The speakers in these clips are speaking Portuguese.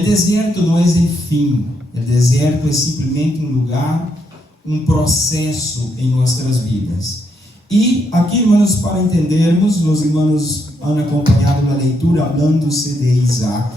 o deserto não é o fim. O deserto é simplesmente um lugar, um processo em nossas vidas. E aqui, irmãos, para entendermos, os irmãos han acompanhado a leitura falando-se de Isaac.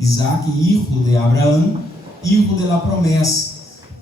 Isaac, hijo de Abraão, hijo de la promessa.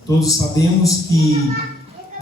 Todos sabemos que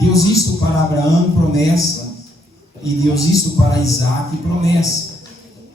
Deus hizo para Abraão promessa e Deus hizo para Isaac promessa.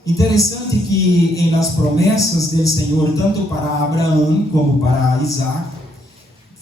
Interessante que em las promessas do Senhor, tanto para Abraão como para Isaac,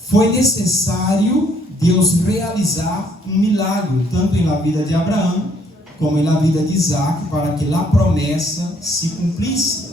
foi necessário Deus realizar um milagre, tanto na vida de Abraão como na vida de Isaac, para que a promessa se cumprisse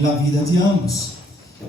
na vida de ambos.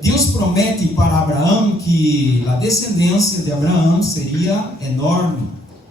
Deus promete para Abraão que a descendência de Abraão seria enorme,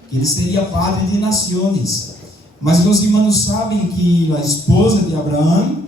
que ele seria padre de nações. Mas os irmãos sabem que a esposa de Abraão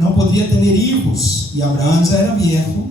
não poderia ter filhos, e Abraão já era viejo,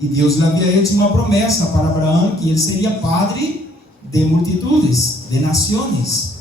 e Deus lhe havia feito uma promessa para Abraão que ele seria padre de multitudes, de nações.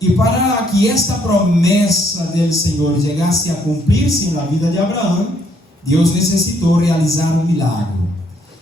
E para que esta promessa do Senhor chegasse a cumprir-se na vida de Abraão, Deus necessitou realizar um milagre.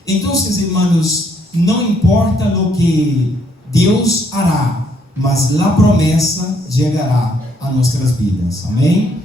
Então, irmãos, não importa o que Deus hará, mas a promessa chegará a nossas vidas. Amém?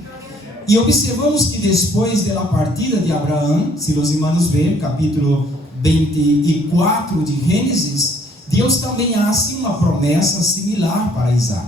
E observamos que depois da partida de Abraão, se os irmãos verem, capítulo 24 de Gênesis, Deus também faz uma promessa similar para Isaac.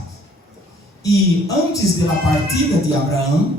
E antes da partida de Abraão,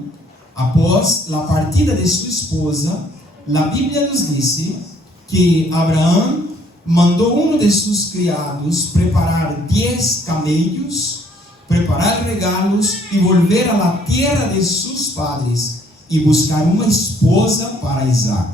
após a partida de sua esposa, a Bíblia nos diz que Abraão mandou um de seus criados preparar 10 camelos, preparar regalos e volver à terra de seus padres e buscar uma esposa para Isaac.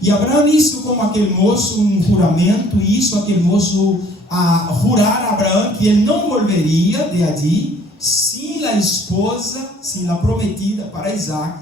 E Abraão hizo como aquele moço um juramento, e hizo aquele moço a jurar a Abraão que ele não volveria de ali sem a esposa, sem a prometida para Isaac.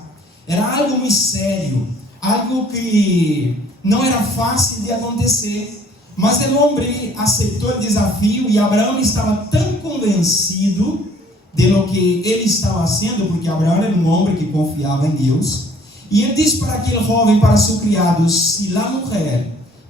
Era algo muito sério, algo que não era fácil de acontecer. Mas o homem aceitou o desafio, e Abraão estava tão convencido de lo que ele estava fazendo, porque Abraão era um homem que confiava em Deus. E ele disse para aquele jovem, para seu criado: se a mulher,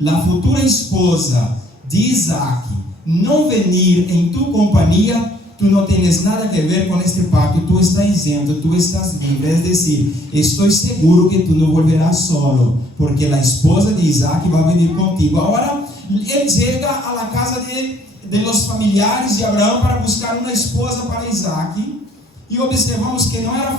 a futura esposa de Isaac, não venir em tu companhia, tu não tens nada a ver com este pacto, tu estás dizendo, tu estás livre. É decir, estou seguro que tu não volverás solo, porque a esposa de Isaac vai vir contigo. Agora, ele chega à casa de los familiares de Abraão para buscar uma esposa para Isaac, e observamos que não era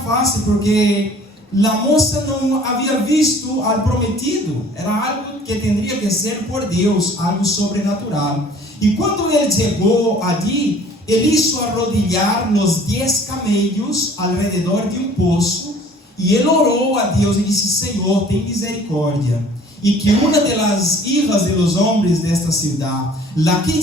fácil, porque a moça não havia visto ao prometido. Era algo que teria que ser por Deus, algo sobrenatural. E quando ele chegou ali, ele hizo arrodillar os 10 camelos ao redor de um poço, e ele orou a Deus e disse: Senhor, tem misericórdia, e que uma das hijas de los hombres desta cidade, la que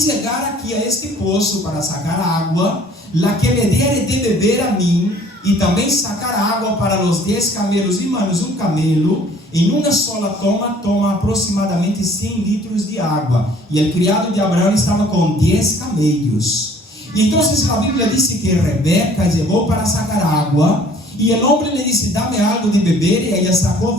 chegar aqui a este poço para sacar água, la que me dere de beber a mim, e também sacar água para os 10 camelos. Irmãos, um camelo em uma sola toma aproximadamente 100 litros de água, e o criado de Abraão estava com 10 camelos. Então a Bíblia diz que Rebeca chegou para sacar água, e o homem lhe disse: dá-me algo de beber, e ela sacou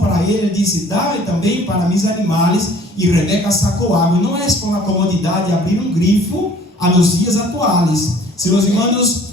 para ele, disse: dá-me também para mis animais, e Rebeca sacou água. Não é com a comodidade de abrir um grifo a los dias atuais. Se os irmãos,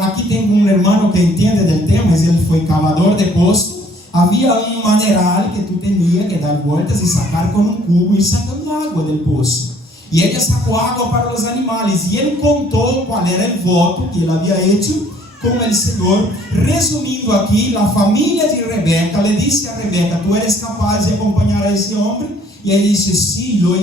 aqui tem um irmão que entende do tema, mas ele foi cavador de poço. Havia um maneiral que tu tinha que dar voltas e sacar com um cubo, e sacando água do poço. E ele sacou água para os animais, e ele contou qual era o voto que ele havia feito com o Senhor. Resumindo aqui, a família de Rebeca lhe disse a Rebeca: tu eres capaz de acompanhar a esse homem? E ele disse: sim, eu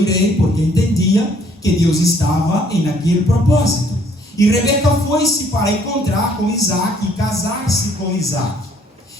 irei, porque entendia que Deus estava em aquele propósito. E Rebeca foi-se para encontrar com Isaac e casar-se com Isaac.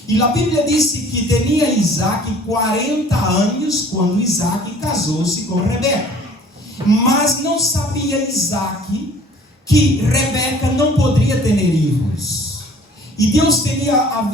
E a Bíblia disse que tinha Isaac 40 anos quando Isaac casou-se com Rebeca. Mas não sabia Isaac que Rebeca não poderia ter filhos. E Deus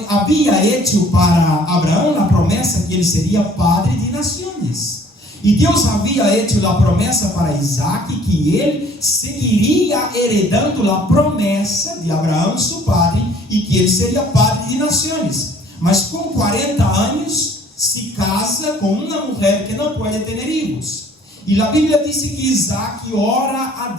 havia feito para Abraão a promessa que ele seria padre de nações. E Deus havia feito a promessa para Isaac que ele seguiria heredando a promessa de Abraão, seu padre, e que ele seria padre de nações. Mas com 40 anos, se casa com uma mulher que não pode ter hijos. E a Bíblia diz que Isaac ora a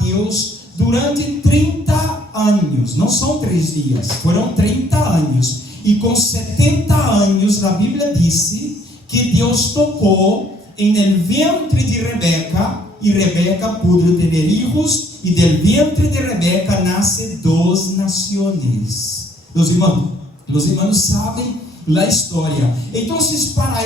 Deus durante 30 anos. Não são 3 dias, foram 30 anos. E com 70 anos, a Bíblia disse que Deus tocou em el vientre de Rebeca, e Rebeca pudo ter hijos, e del vientre de Rebeca nasce 2 nações. Os irmãos sabem a história. Então, para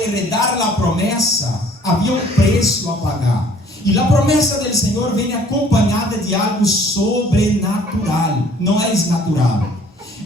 heredar a promessa, havia um preço a pagar. E a promessa do Senhor vem acompanhada de algo sobrenatural, não é natural.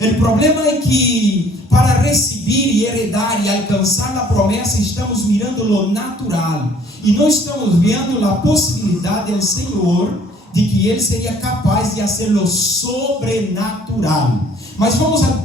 O problema é que para receber e heredar e alcançar a promessa, estamos mirando o natural e não estamos vendo a possibilidade do Senhor de que Ele seria capaz de fazer o sobrenatural. Mas vamos ao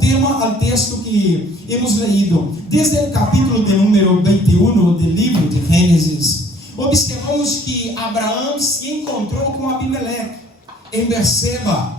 texto que hemos leído. Desde o capítulo de número 21 do livro de Gênesis, observamos que Abraão se encontrou com Abimeleque em Berseba.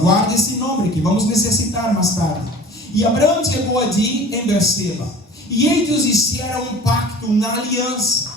Guarde esse nome que vamos necessitar mais tarde. E Abraão chegou ali em Berseba. E eles fizeram um pacto, uma aliança.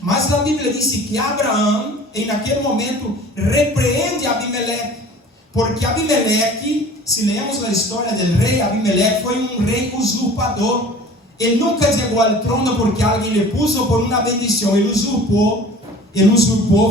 Mas a Bíblia diz que Abraão, naquele momento, repreende Abimeleque. Porque Abimeleque, se lemos a história do rei, Abimeleque foi um rei usurpador. Ele nunca chegou ao trono porque alguém lhe puso por uma bendição. Ele usurpou,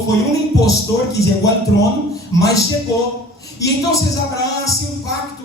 foi um impostor que chegou ao trono, mas chegou. E então Abraão faz um pacto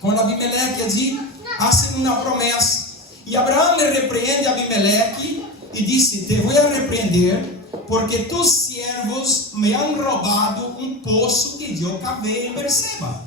com Abimeleque, ali, faz uma promessa. E Abraão le repreende Abimeleque e disse: te vou repreender, porque tus siervos me han roubado um poço que eu cavei em Berseba.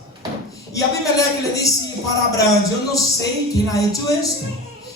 E Abimeleque lhe disse para Abraão: eu não sei quem ha hecho esto,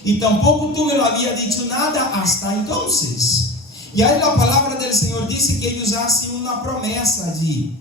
e tampouco tu me lo havia dicho nada hasta entonces. E aí a palavra do Senhor disse que eles fazem uma promessa ali.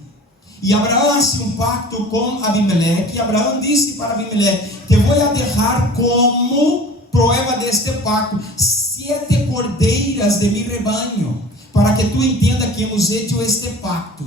E Abraão faz um pacto com Abimeleque. E Abraão disse para Abimeleque: te vou deixar como prova deste pacto 7 cordeiras de mi rebanho, para que tu entenda que hemos hecho este pacto.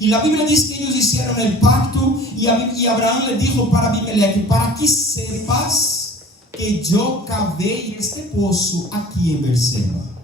E a Bíblia diz que eles fizeram o pacto. E Abraão lhe disse para Abimeleque: para que sepas que eu cavei este poço aqui em Berseba.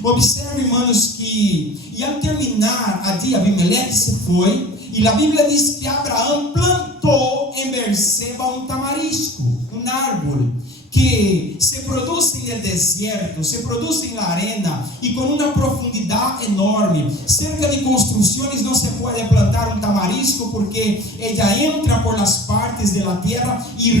Observe, irmãos, que e ao terminar ali, Abimeleque se foi. E a Bíblia diz que Abraão plantou em Berseba um tamarisco, um árvore que se produz no deserto, se produz na arena e com uma profundidade enorme. Cerca de construções não se pode plantar um tamarisco porque ela entra por las partes da terra e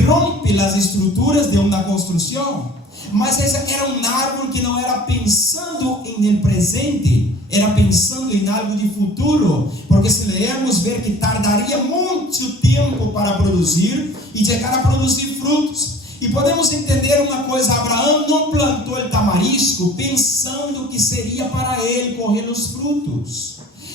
rompe as estruturas de uma construção. Mas essa era um árvore que não era pensando em el presente, era pensando em algo de futuro, porque se lermos ver que tardaria muito tempo para produzir e chegar a produzir frutos. E podemos entender uma coisa: Abraão não plantou o tamarisco pensando que seria para ele correr os frutos.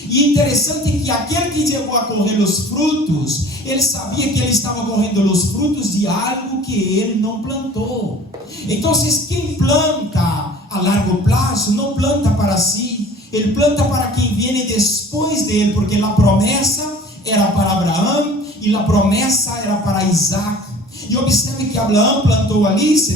E interessante que aquele que chegou a correr os frutos, ele sabia que ele estava correndo os frutos de algo que ele não plantou. Então, quem planta a largo prazo, não planta para si, ele planta para quem vem depois dele, porque a promessa era para Abraão e a promessa era para Isaac. E observe que Abraão plantou ali, se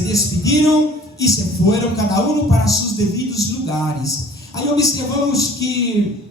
despediram e se foram cada um para seus devidos lugares. Aí observamos que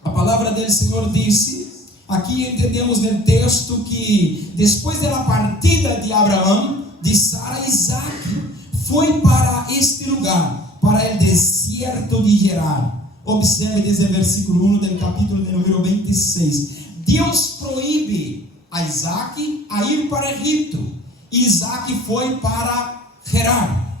a palavra do Senhor disse, aqui entendemos no texto que depois da partida de Abraão, de Sara, Isaac foi para este lugar, para o deserto de Gerar. Observe desde o versículo 1 do capítulo de número 26. Deus proíbe a Isaac a ir para Egipto. Isaac foi para Gerar,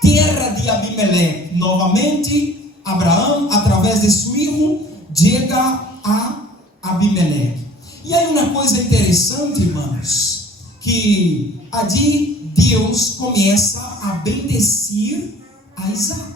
terra de Abimeleque. Novamente, Abraão, através de seu filho, chega a Abimeleque. E aí uma coisa interessante, irmãos, que ali Deus começa a bendecir a Isaac.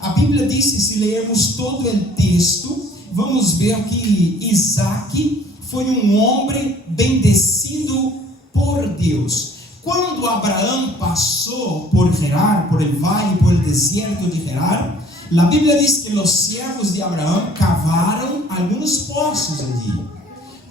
A Bíblia diz, se lermos todo o texto, vamos ver que Isaac foi um homem bendecido por Deus. Quando Abraão passou por Gerar, por el vale, por el deserto de Gerar, a Bíblia diz que os servos de Abraão cavaram alguns poços ali.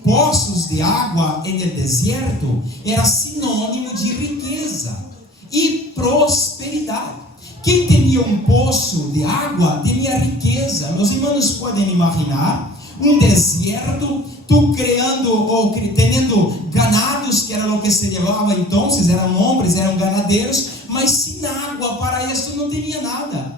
Poços de água em el deserto era sinônimo de riqueza. e prosperidade. Quem tinha um poço de água tinha riqueza. Meus irmãos podem imaginar um deserto, tu criando ou tendo ganados, que era o que se levava então, eram homens, eram ganadeiros, mas sem água para isso não tinha nada.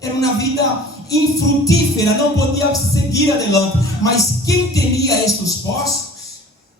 Era uma vida infrutífera, não podia seguir adelante. Mas quem tinha estes poços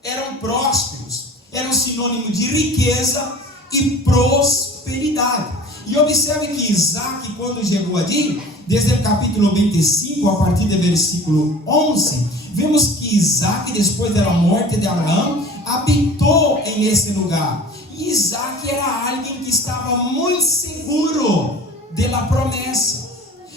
eram prósperos, eram sinônimo de riqueza e prosperidade. E observe que Isaac, quando chegou ali, desde o capítulo 25, a partir do versículo 11, vemos que Isaac, depois da morte de Abraão, habitou em esse lugar. E Isaac era alguém que estava muito seguro da promessa.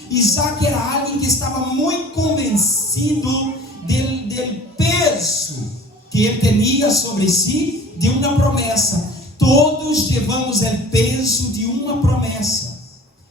Isaac era alguém que estava muito convencido do peso que ele tinha sobre si de uma promessa. Todos levamos o peso de uma promessa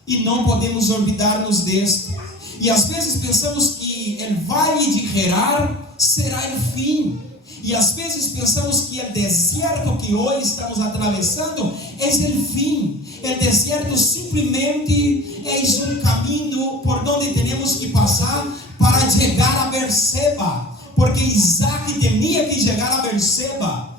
e não podemos olvidar-nos deste. E às vezes pensamos que o vale de Gerar será o fim. E às vezes pensamos que o deserto que hoje estamos atravessando é o fim. O deserto simplesmente é um caminho por onde temos que passar para chegar a Berseba. Porque Isaac tinha que chegar a Berseba.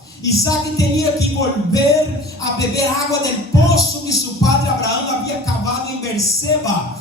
Isaac tinha que volver a beber água do poço que seu padre Abraão havia cavado em Berseba.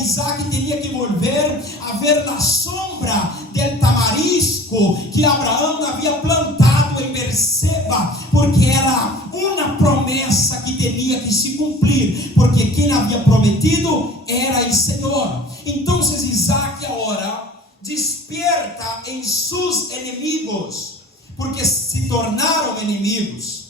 Isaac tinha que volver a ver a sombra do tamarisco que Abraão havia plantado em Berseba, porque era uma promessa que tinha que se cumprir, porque quem havia prometido era o Senhor. Então Isaac agora desperta em seus inimigos, porque se tornaram inimigos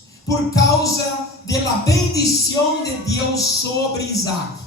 por causa da bendição de Deus sobre Isaac.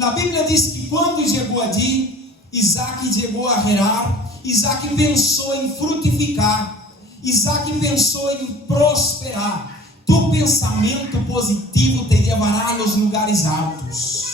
A Bíblia diz que quando chegou ali, Isaac chegou a Gerar. Isaac pensou em frutificar, Isaac pensou em prosperar. Tu pensamento positivo te levará aos lugares altos.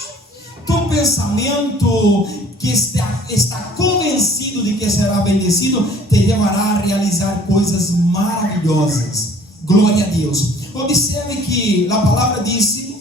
Tu pensamento que está convencido de que será bendecido te levará a realizar coisas maravilhosas. Glória a Deus. Observe que a palavra disse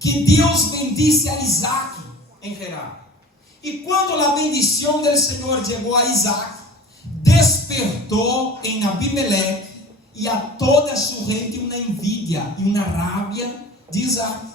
que Deus bendice a Isaac em Gerar. E quando a bendição do Senhor chegou a Isaac, despertou em Abimeleque e a toda a sua gente uma envidia e uma rábia de Isaac.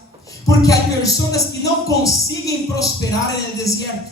Porque há pessoas que não conseguem prosperar no deserto,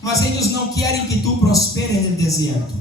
mas eles não querem que tu prospere no deserto.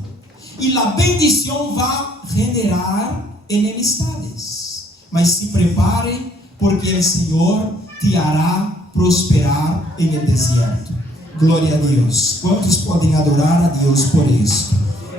E a bendição vai generar enemistades. Mas se prepare, porque o Senhor te hará prosperar em el deserto. Glória a Deus. Quantos podem adorar a Deus por isso?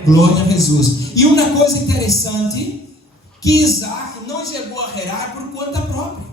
Glória a Jesus. E uma coisa interessante, que Isaac não chegou a Gerar por conta própria.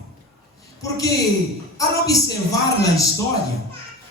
Porque ao observar a história,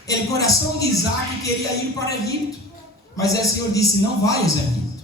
o coração de Isaac queria ir para Egipto, mas o Senhor disse: não vayas a Egipto.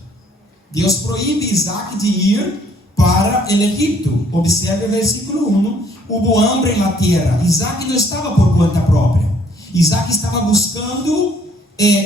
Deus proíbe Isaac de ir para o Egipto. Observe o versículo 1. Houve hambre na terra. Isaac não estava por conta própria. Isaac estava buscando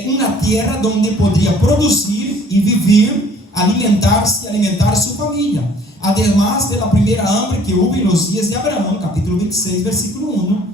uma terra onde poderia produzir e viver, alimentar-se e alimentar sua família. Además da primeira hambre que houve nos dias de Abraão, capítulo 26, versículo 1.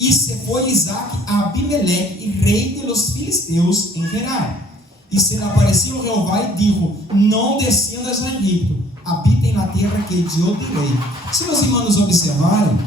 E se foi Isaac a Abimeleque, rei de los filisteus, em Gerar. E se lhe apareceu Jeová e disse: não descendas a Egipto, habitem na terra que eu te dei. Se os irmãos observarem,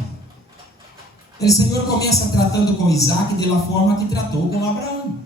o Senhor começa tratando com Isaac da forma que tratou com Abraão.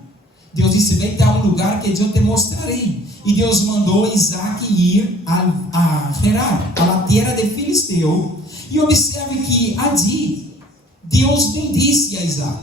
Deus disse: vem a um lugar que eu te mostrarei. E Deus mandou Isaac ir a Gerar, a terra de Filisteu. E observe que ali Deus bendice a Isaac.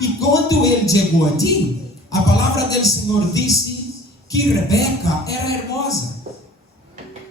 E quando ele chegou ali, a palavra do Senhor disse que Rebeca era hermosa.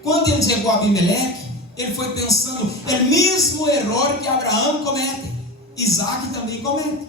Quando ele chegou a Abimeleque, ele foi pensando o mesmo erro que Abraão comete, Isaac também comete.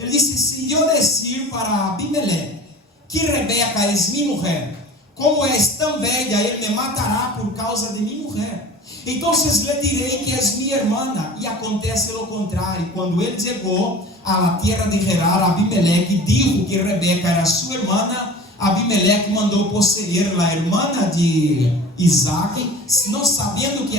Ele disse: se eu descer para Abimeleque, que Rebeca é minha mulher, como és tão velha, ele me matará por causa de minha mulher. Então lhe direi que és minha irmã. E acontece o contrário. Quando ele chegou à terra de Gerar, Abimeleque disse que Rebeca era sua irmã. Abimeleque mandou possuir a irmã de Isaac, não sabendo que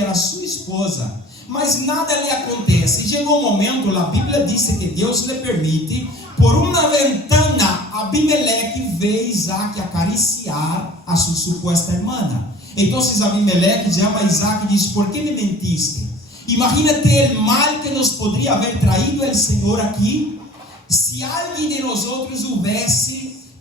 era sua esposa. mas nada lhe acontece. E chegou um momento, a Bíblia diz que Deus lhe permite, por uma ventana, Abimeleque vê Isaac acariciar a sua suposta irmã. Então Abimeleque chama a Isaac e diz: por que me mentiste? Imagínate o mal que nos poderia haver traído o Senhor aqui, se alguém de nós outros houvesse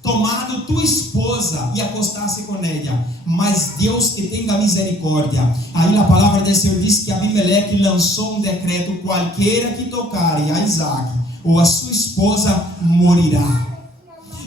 tomado tua esposa e acostasse com ela. Mas Deus que tenha misericórdia. Aí a palavra do Senhor diz que Abimeleque lançou um decreto: qualquer que tocare a Isaac ou a sua esposa morirá.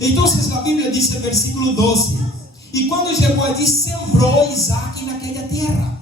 Então a Bíblia diz no versículo 12: e quando chegou ali, sembrou Isaac naquela terra.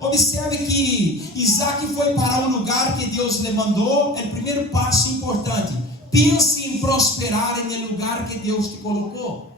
Observe que Isaac foi para um lugar que Deus lhe mandou. O primeiro passo importante: pense em prosperar no lugar que Deus te colocou.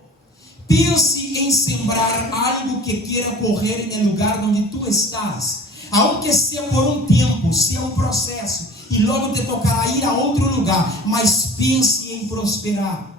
Pense em sembrar algo que queira correr no lugar onde tu estás, aunque seja por um tempo, seja um processo, e logo te tocará ir a outro lugar, mas pense em prosperar.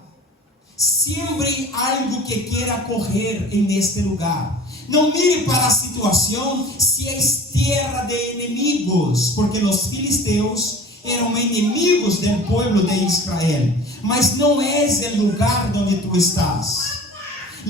Sembre algo que queira correr neste lugar. Não mire para a situação se é terra de inimigos, porque os filisteus eram inimigos do povo de Israel. Mas não é o lugar onde tu estás.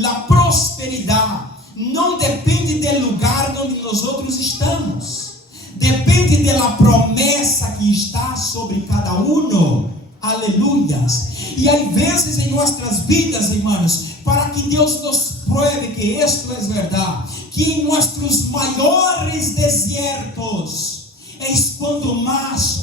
A prosperidade não depende do lugar onde nós outros estamos. Depende da promessa que está sobre cada um. Aleluias. E há vezes em nossas vidas, irmãos, para que Deus nos pruebe que isto é verdade, que em nossos maiores desertos é quando mais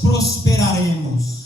prosperaremos.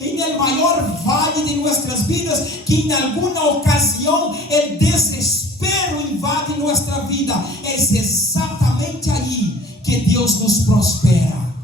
Em el maior vale de nossas vidas, que em alguma ocasião o desespero invade nossa vida, é exatamente aí que Deus nos prospera,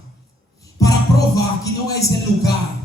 para provar que não é esse lugar,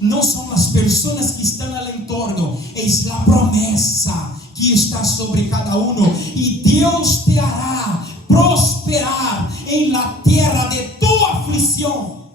não são as pessoas que estão ao entorno, é a promessa que está sobre cada um, e Deus te hará prosperar em la terra de tua aflição.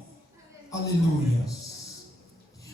Aleluia.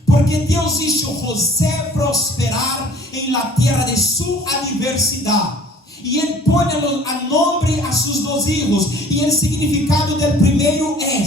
Porque Deus hizo José prosperar em la terra de sua adversidade. E ele põe a nome a seus 2 filhos. E o significado do primeiro é: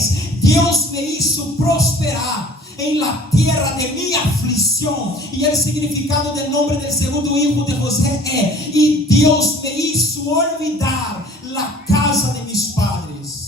Deus me hizo prosperar em la terra de minha aflição. E o significado do nome do segundo filho de José é: e Deus me hizo olvidar la casa de mis padres.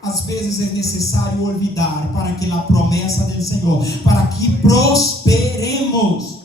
Às vezes é necessário olvidar para que a promessa do Senhor, para que prosperemos.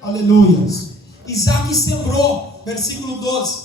Aleluia. Isaac sembrou, versículo 12.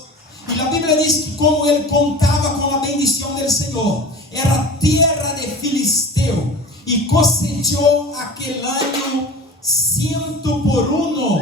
E a Bíblia diz que como ele contava com a bendição do Senhor, era terra de filisteu, e cosechou aquele ano 100 por 1,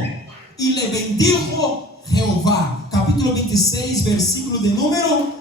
e le bendijo Jeová. Capítulo 26, versículo de número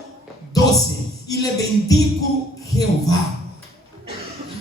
12. E le bendigo Jeová.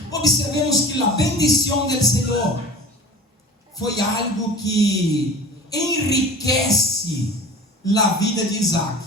Observemos que a bendição do Senhor foi algo que enriquece a vida de Isaac.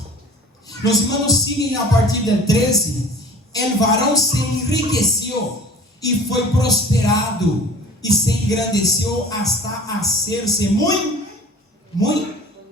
Os irmãos seguem a partir do 13. El varão se enriqueceu e foi prosperado e se engrandeceu hasta hacerse muito,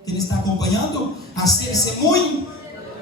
quem está acompanhando? Hacerse muito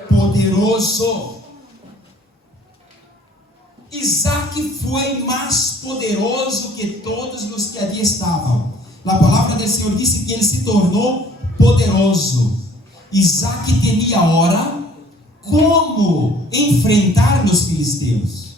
poderoso. Isaac foi mais poderoso que todos os que ali estavam. A palavra do Senhor disse que ele se tornou poderoso. Isaac tinha agora como enfrentar os filisteus.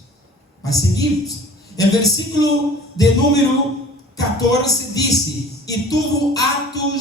Mas seguimos. O versículo de número 14 disse: e tuvo ato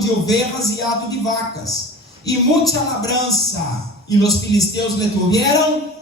de ovelhas e ato de vacas, e muita labrança, e os filisteus lhe tiveram.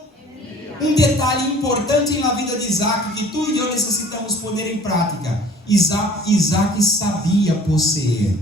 Um detalhe importante na vida de Isaac, que tu e eu necessitamos pôr em prática: Isaac sabia possuir.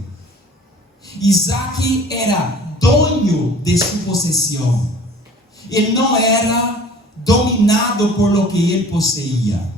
Isaac era dono de sua possessão. Ele não era dominado por lo que ele possuía.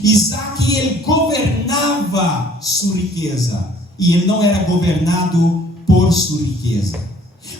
Isaac, ele governava sua riqueza, e ele não era governado por sua riqueza.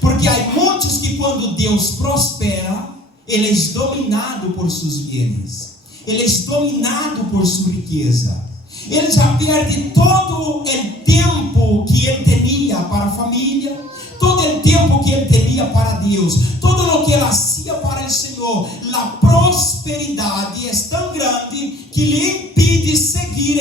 Porque há muitos que quando Deus prospera, ele é dominado por seus bens, ele é dominado por sua riqueza. Ele já perde todo o tempo que ele tinha para a família, todo o tempo que ele tinha para Deus, todo o que ele fazia para o Senhor, a prosperidade é tão grande que lhe impede seguir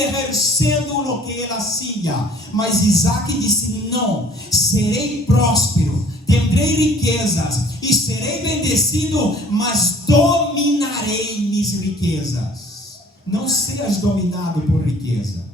exercendo o que ele fazia. Mas Isaac disse: não, serei próspero, terei riquezas e serei bendecido, mas dominarei minhas riquezas. Não seas dominado por riqueza,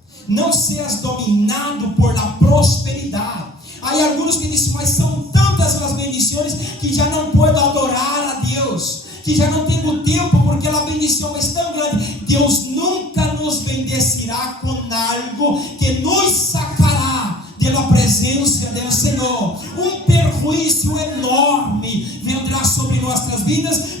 não seas dominado por la prosperidade. Há alguns que dizem: mas são tantas as bendições que já não posso adorar a Deus, que já não tenho tempo porque a bendição é tão grande. Deus nunca nos bendecirá com algo que nos sacará da presença do Senhor. Um perjuízo enorme vendrá sobre nossas vidas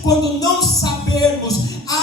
quando não sabermos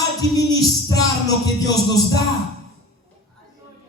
administrar o que Deus nos dá.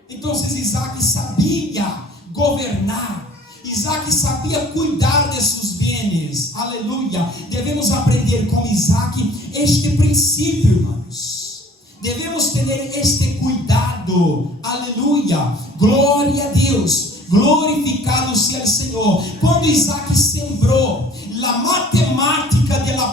Então Isaac sabia governar. Isaac sabia cuidar de seus bens. Aleluia. Devemos aprender com Isaac este princípio, irmãos. Devemos ter este cuidado. Aleluia. Glória a Deus. Glorificado seja o Senhor. Quando Isaac sembrou, a matemática da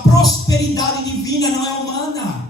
prosperidade divina não é humana.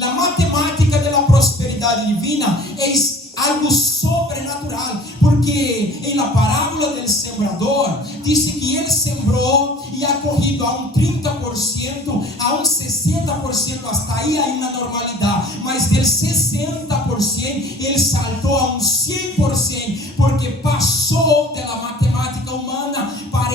A matemática da prosperidade divina é algo sobrenatural, porque em la parábola del sembrador diz que ele sembrou e ha corrido a um 30%, a um 60%, hasta aí há uma normalidade, mas del 60% ele saltou a um 100%, porque passou da matemática humana para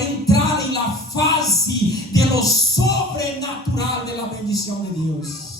entrar em la fase de lo sobrenatural de la bendição de Deus.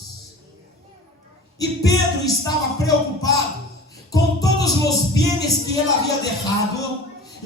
E Pedro estava preocupado com todos os bens que ele havia deixado,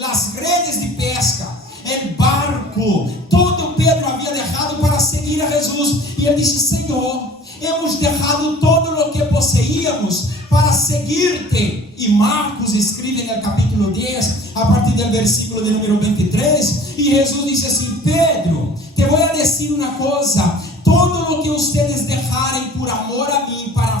as redes de pesca, o barco, todo Pedro havia deixado para seguir a Jesus. E ele disse: Senhor, hemos deixado todo o que possuíamos para seguir-te. E Marcos escreve no capítulo 10, a partir do versículo de número 23, e Jesus disse assim: Pedro, te vou dizer uma coisa: todo o que ustedes dejarem por amor a mim, para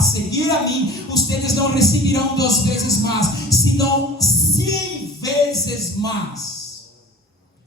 seguir a mim, ustedes não receberão 2 vezes mais, senão 100 vezes mais.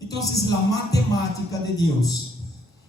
Então, a matemática de Deus,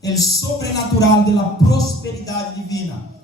o sobrenatural da prosperidade divina.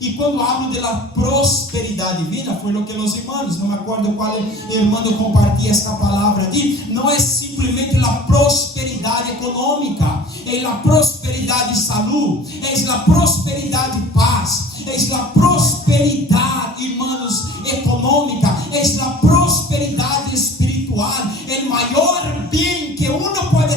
E quando hablo da prosperidade divina, foi o que os irmãos, não me acordo qual irmão compartilha esta palavra aqui, não é simplesmente a prosperidade econômica, é a prosperidade de saúde, é a prosperidade de paz, é a prosperidade, irmãos, econômica, é a prosperidade espiritual. O maior bem que uno pode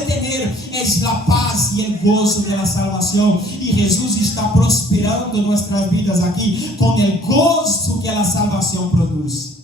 ter é a paz e o gozo da salvação. E Jesus está prosperando nossas vidas aqui com o gozo que a salvação produz.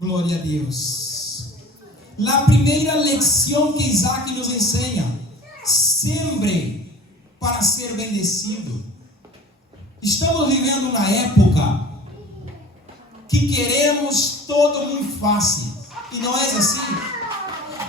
Glória a Deus. A primeira lição que Isaac nos ensina: sembre para ser bendecido. Estamos vivendo uma época que queremos todo muito fácil, e não é assim.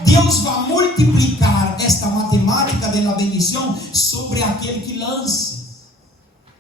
Deus vai multiplicar esta matemática da bendição sobre aquele que lance.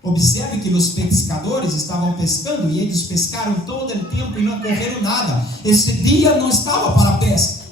Observe que os pescadores estavam pescando e eles pescaram todo o tempo e não correram nada. Esse dia não estava para pesca.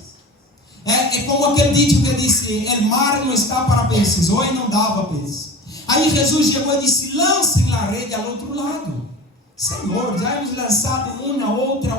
É como aquele dito que disse: o mar não está para peces, hoje não dava peces. Aí Jesus chegou e disse: lancem a rede ao outro lado. Senhor, já hemos lançado uma, outra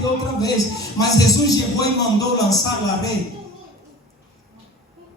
e outra vez, mas Jesus chegou e mandou lançar a rede.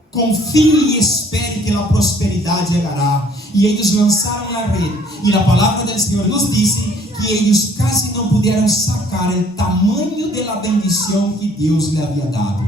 Confie e espere que a prosperidade chegará. E eles lançaram a rede, e a palavra do Senhor nos disse que eles quase não puderam sacar o tamanho da bendição que Deus lhe havia dado.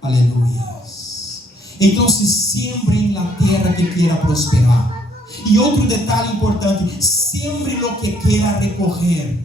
Aleluia. Então se sembre na terra que queira prosperar. E outro detalhe importante: sembre o que queira recorrer.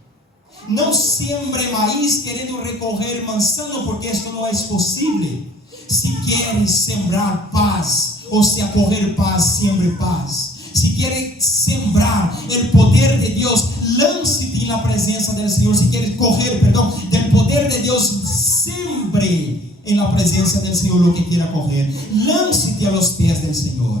Não sembre maíz querendo recorrer manzano, porque isso não é possível. Se queres sembrar paz, ou se acorrer paz, sembre paz. Se queres sembrar o poder de Deus, lance-te na presença do Senhor. Se queres correr, do poder de Deus, sembre na presença do Senhor o que queira correr. Lance-te aos pés do Senhor.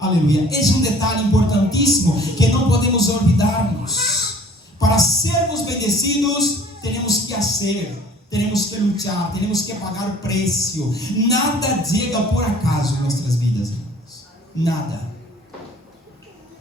Aleluia. Esse é um detalhe importantíssimo que não podemos olvidarmos. Para sermos bendecidos, temos que fazer, temos que lutar, temos que pagar o preço. Nada chega por acaso em nossas vidas, irmãos. Nada.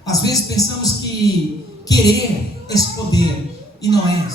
Às vezes pensamos que querer é poder, e não é.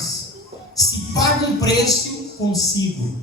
Se paga um preço, consigo.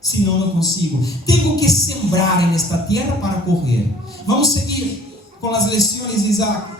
Se não, não consigo. Tenho que sembrar nesta terra para correr. Vamos seguir com as lições de Isaac.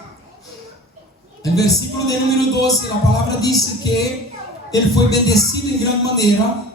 No versículo de número 12, a palavra diz que ele foi bendecido em grande maneira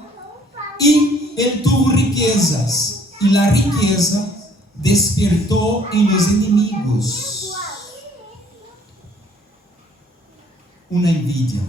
e ele teve riquezas, e a riqueza despertou em los inimigos uma envidia.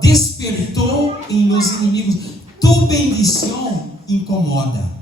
Despertou em los inimigos. Tu bendição incomoda.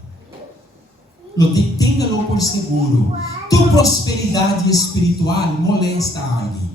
Tenha-lo por seguro. Tu prosperidade espiritual molesta a alguém.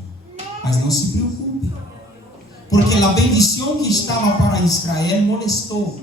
Mas não se preocupe, porque a bendição que estava para Israel molestou.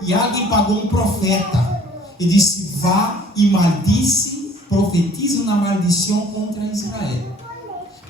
E alguém pagou um profeta e disse: vá e maldice, profetiza uma maldição contra Israel.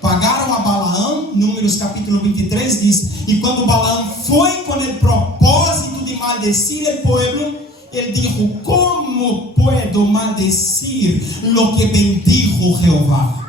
Pagaram a Balaão. Números capítulo 23 diz: e quando Balaão foi com o propósito de maldecir o povo, ele disse: como puedo maldecir lo que bendijo Jehová?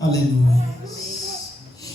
Aleluia.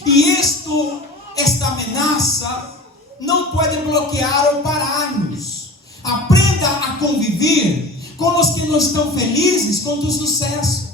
E esta ameaça não pode bloquear ou parar-nos. Aprenda a conviver com os que não estão felizes com o sucesso.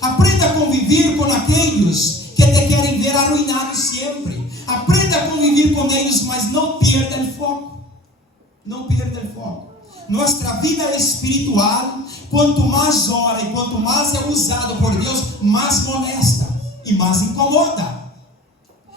Aprenda a conviver com aqueles que te querem ver arruinado sempre. Aprenda a conviver com eles, mas não perda o foco. Não perda o foco. Nossa vida espiritual, quanto mais ora e quanto mais é usado por Deus, mais molesta e mais incomoda.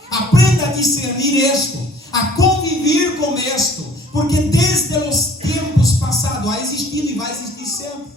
Aprenda a discernir isto, a conviver com isto, porque desde os tempos passados ha existido e vai existir sempre.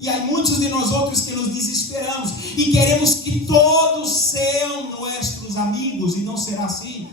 E há muitos de nós outros que nos desesperamos e queremos que todos sejam nossos amigos, e não será assim.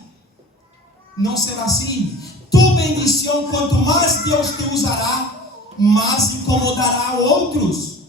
Não será assim. Tu bendição, quanto mais Deus te usará, mais incomodará outros,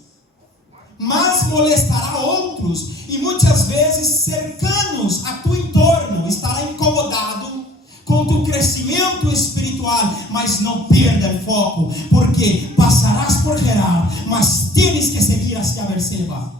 mais molestará outros, e muitas vezes cercanos a tu entorno estará incomodado com tu crescimento espiritual. Mas não perda o foco, porque passarás por Gerar, mas tens que seguir hacia Berseba,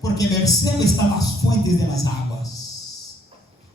porque Berseba está nas fontes das águas.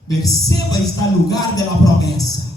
Berseba está no lugar da promessa.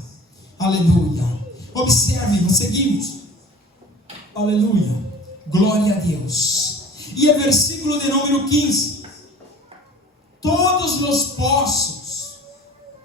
Aleluia. Observe, seguimos. Aleluia. Glória a Deus. E o versículo de número 15. Todos os poços.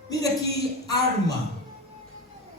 Mira que arma.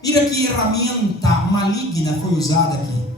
Mira que ferramenta maligna foi usada aqui.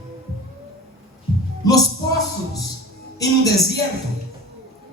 Os poços em um deserto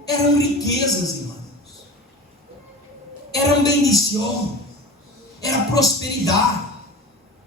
eram riquezas, irmãos. Eram bendição. Era prosperidade.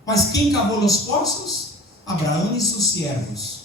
Mas quem cavou os poços? Abraão e seus servos.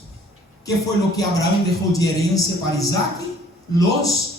Que foi o que Abraão deixou de herança para Isaac? Los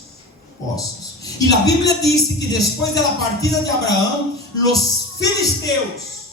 poços. E a Bíblia diz que depois da partida de Abraão, os filisteus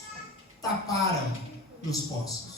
taparam os poços.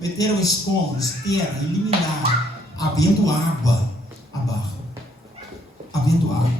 Meteram escombros, terra, eliminaram, havendo água abaixo. Havendo água.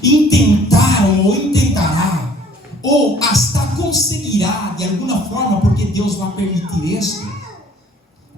Intentaram ou intentará, ou hasta conseguirá de alguma forma, porque Deus vai permitir isso,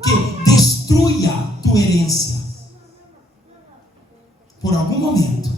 que destrua tua herência por algum momento,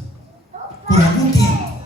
por algum tempo.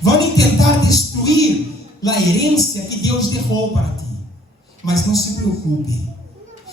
Vão tentar destruir a herência que Deus deixou para ti. Mas não se preocupe.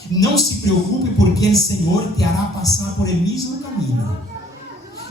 Não se preocupe, porque o Senhor te hará passar por el mesmo caminho.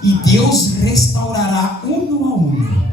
E Deus restaurará uno a uno.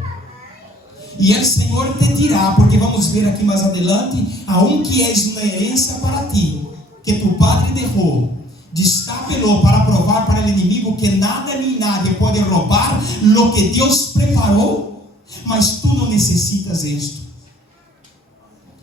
E o Senhor te dirá, porque vamos ver aqui mais adelante, aunque és uma herência para ti, que tu padre deixou, destápelo para provar para o inimigo que nada nem nadie pode roubar lo que Deus preparou. Mas tu não necessitas isto.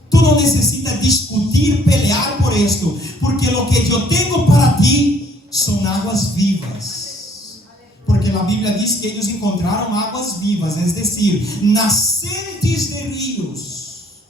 Tu não necessitas discutir, pelear por isto, porque lo que eu tenho para ti são águas vivas. Porque a Bíblia diz que eles encontraram águas vivas, é decir, nascentes de rios.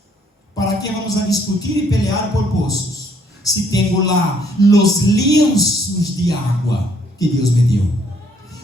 Para que vamos a discutir e pelear por poços, se tenho lá os lenços de água que Deus me deu?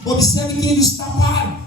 Observe que eles taparam.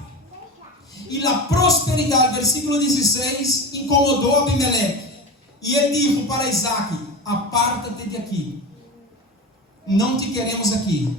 e a prosperidade, versículo 16, incomodou a Abimeleque. E ele disse para Isaac: aparta-te de aqui, não te queremos aqui,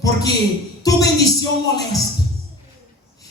porque tu bendição molesta,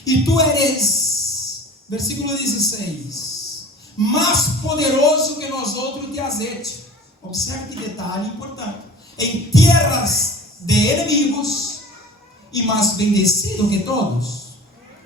e tu eres, versículo 16, mais poderoso que nós outros de azeite. Observe que detalhe importante: em terras de inimigos, e mais bendecido que todos.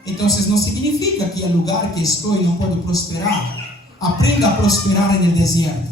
Então não significa que o lugar que estou não pode prosperar. Aprenda a prosperar no deserto.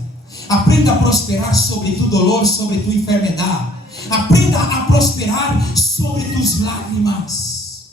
Aprenda a prosperar sobre tu dolor, sobre tu enfermidade. Aprenda a prosperar sobre tus lágrimas.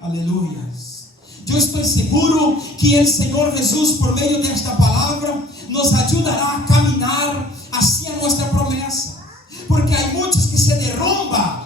Aleluia. Eu estou seguro que o Senhor Jesus, por meio desta palavra, nos ajudará a caminhar hacia nossa promessa. Porque há muitos que se derrumbam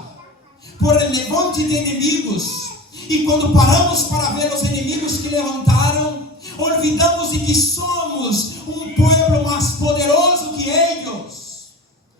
por el levante de inimigos. E quando paramos para ver os inimigos que levantaram, olvidamos de que somos um povo mais poderoso que eles.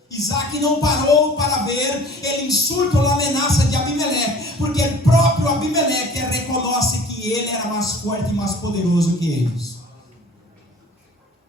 Isaac não parou para ver o insulto ou a ameaça de Abimeleque, porque o próprio Abimeleque reconhece que ele era mais forte e mais poderoso que eles.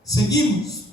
Seguimos,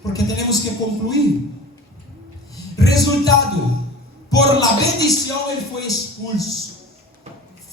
porque temos que concluir. Resultado: por la bendição ele foi expulso.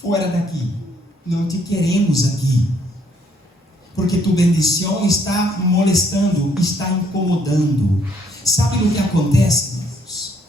Fora daqui, não te queremos aqui, porque tu bendição está molestando, está incomodando. Sabe o que acontece, irmãos?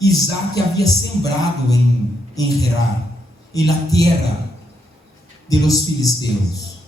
Isaac havia sembrado em Gerar, em la terra de los filisteus.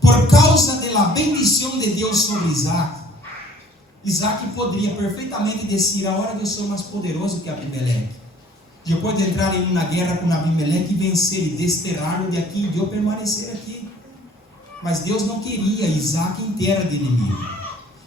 Por causa da bendição de Deus sobre Isaac, Isaac poderia perfeitamente dizer: agora eu sou mais poderoso que Abimeleque. Eu posso entrar em uma guerra com Abimeleque e vencer e desterrá-lo de aqui, e eu permanecer aqui. Mas Deus não queria Isaac em terra de inimigo.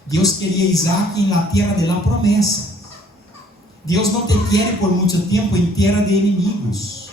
Deus queria Isaac em la terra de la promessa. Deus não te quer por muito tempo em terra de inimigos.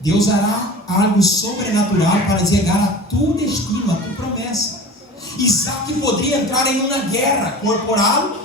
Deus hará algo sobrenatural para chegar a tu destino, a tu promessa. Isaac poderia entrar em uma guerra corporal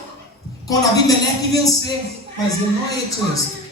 com Abimeleque e vencer, mas ele não é hecho isso.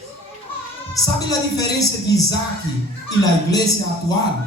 Sabe a diferença de Isaac e a igreja atual?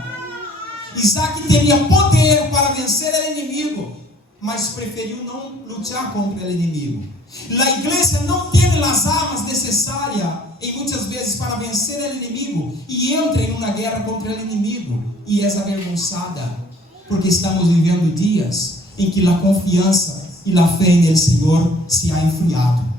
Isaac teria poder para vencer o inimigo, mas preferiu não lutar contra o inimigo. A igreja não tem as armas necessárias, e muitas vezes, para vencer o inimigo, e entra em uma guerra contra o inimigo, e é avergonçada, porque estamos vivendo dias em que a confiança e a fé no Senhor se ha enfriado.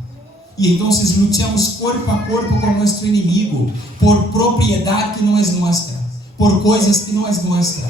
E então lutamos corpo a corpo com nosso inimigo, por propriedade que não é nossa, por coisas que não é nossa.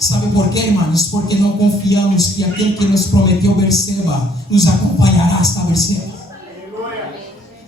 Sabe por quê, irmãos? Porque não confiamos que aquele que nos prometeu Berseba nos acompanhará hasta Berseba.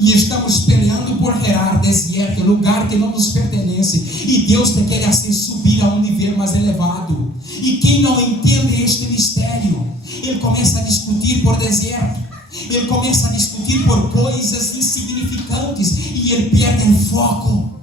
E estamos peleando por Gerar, deserto, lugar que não nos pertence. E Deus te quer assim subir a um nível mais elevado. E quem não entende este mistério, ele começa a discutir por deserto. Ele começa a discutir por coisas insignificantes e ele perde o foco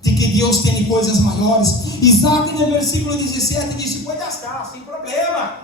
de que Deus tem coisas maiores. Isaac, no versículo 17, disse: pode estar, sem problema.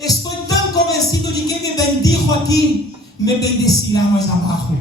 Estou tão convencido de que me bendijo aqui, me bendecirá mais abaixo.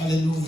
Aleluia.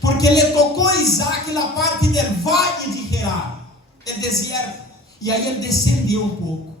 Porque lhe tocou a Isaac na parte do vale de Gerar, o deserto, e aí ele descendeu um pouco.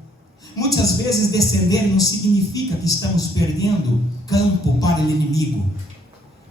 Muitas vezes descender não significa que estamos perdendo campo para o inimigo.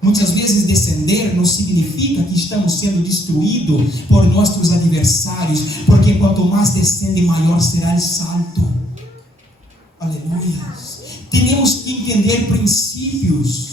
Muitas vezes descender não significa que estamos sendo destruídos por nossos adversários, porque quanto mais descende, maior será o salto. Aleluia. Temos que entender princípios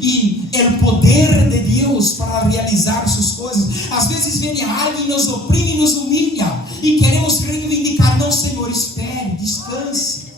e o poder de Deus para realizar suas coisas. Às vezes vem alguém e nos oprime e nos humilha, e queremos reivindicar: não, Senhor, espere, descanse,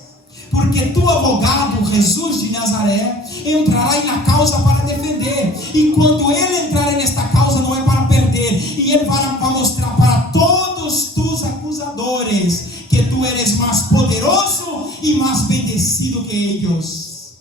porque tu advogado, Jesus de Nazaré, entrará na causa para defender, e quando ele entrar nesta causa, não é para perder, e ele vai mostrar para todos tus acusadores que tu eres mais poderoso e mais bendecido que eles.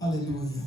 Aleluia.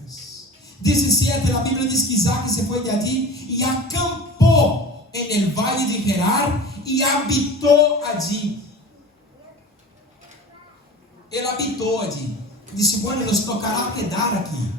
17, a Bíblia diz que Isaac se foi de allí e acampou en el valle de Gerar e habitou allí. Ele habitou allí. Disse: bueno, nos tocará quedar aqui,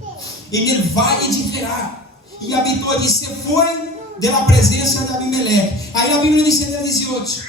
en el valle de Gerar. e habitou allí, se foi de la presença de Abimeleque. Aí a Bíblia diz en el 18: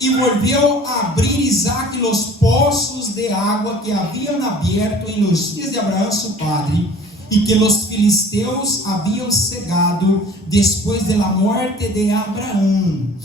e volvió a abrir Isaac los pozos de agua que habían abierto en los días de Abraham su padre, y que los filisteos habían cegado después de la muerte de Abraham.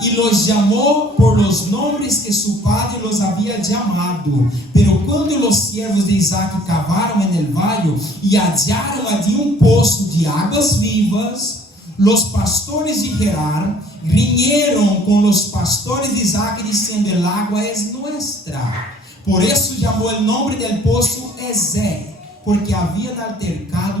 Y los llamó por los nombres que su padre los había llamado. Pero cuando los siervos de Isaac cavaron en el valle y hallaron allí un pozo de aguas vivas, los pastores de Gerar riñeron con los pastores de Isaac diciendo: el agua es nuestra. Por eso llamó el nombre del pozo Ezek, porque habían altercado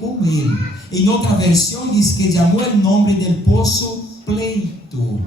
con él. En otra versión dice que llamó el nombre del pozo Pleito.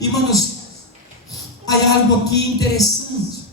Irmãos, há algo aqui interessante.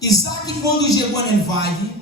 Isaac, quando chegou no vale,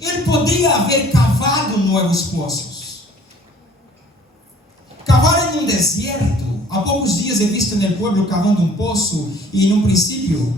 ele podia haver cavado novos poços. Cavar em um deserto. Há poucos dias he visto no pueblo cavando um poço, e em um princípio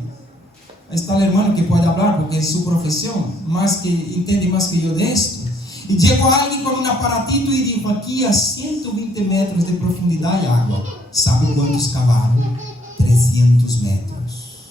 está o irmão que pode falar porque é sua profissão, mas que entende mais que eu disto. E chegou alguém com um aparatito e disse: aqui a 120 metros de profundidade água. Sabe quantos cavaram? 300 metros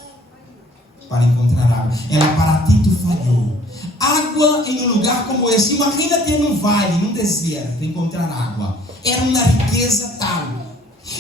para encontrar água. O aparatito falhou. Água em um lugar como esse, imagina ter num vale, num deserto, encontrar água. Era uma riqueza tal.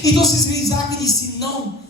Então Isaac disse: não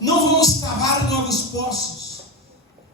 vamos cavar novos poços,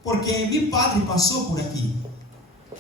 porque meu padre passou por aqui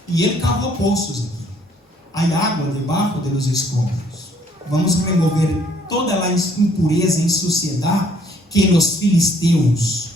e ele cavou poços aqui. Há água debaixo dos escombros. Vamos remover toda a impureza e suciedade que os filisteus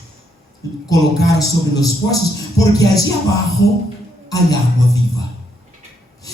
colocaram sobre os poços, porque allí abaixo há água viva.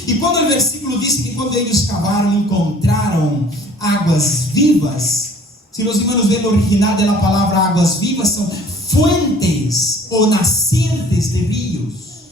E quando o versículo diz que quando eles cavaram encontraram águas vivas, se os irmãos veem o original da palavra águas vivas, são fuentes ou nascentes de rios.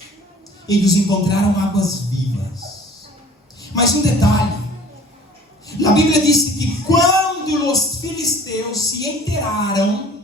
Eles encontraram águas vivas. Mas um detalhe: a Bíblia diz que quando os filisteus se enteraram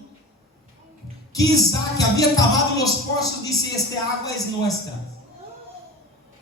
que Isaac havia cavado os poços, disse: esta água é nossa.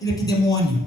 Olha que demônio!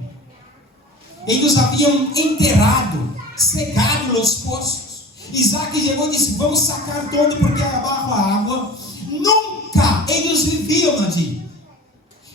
Eles haviam enterrado, cegado os poços. Isaac chegou e disse: vamos sacar todo, porque abaixo a água. Nunca eles viviam ali.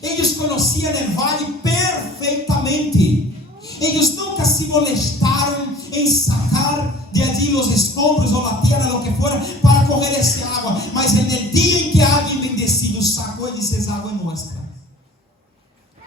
Eles conheciam o vale perfeitamente. Eles nunca se molestaram em sacar de ali os escombros ou a terra, o que fora, para correr essa água. Mas no dia em que alguém bendecido sacou e disse: essa água é nossa.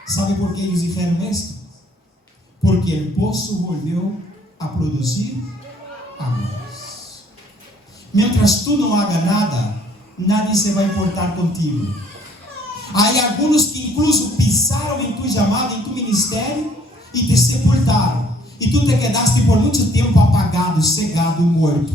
Sabe por que eles disseram isto? Porque o poço volveu a produzir águas. Mientras tu não haga nada, nadie se vai importar contigo. Há alguns que incluso pisaram em tu chamado, em tu ministério, e te sepultaram. E tu te quedaste por muito tempo apagado, cegado, morto.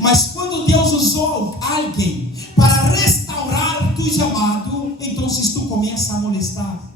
Mas quando Deus usou alguém para restaurar tu chamado, então tu começa a molestar.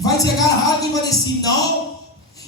Vai chegar alguém e vai dizer: não,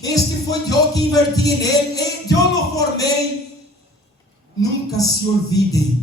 este foi eu que inverti nele, eu não formei. Nunca se olvidem,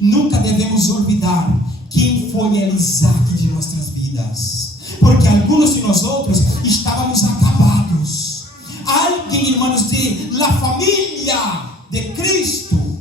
nunca devemos olvidar quem foi el Isaac de nossas vidas, porque alguns de nós outros estávamos acabados. Alguém, irmãos, de la família de Cristo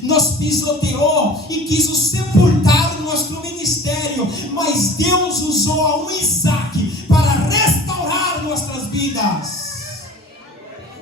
nos pisoteou e quis sepultar nosso ministério, mas Deus usou a um Isaac para restaurar nossas vidas.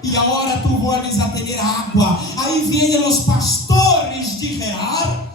E agora tu volves a ter água. Aí vêm os pastores de Gerar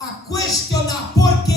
a questionar por que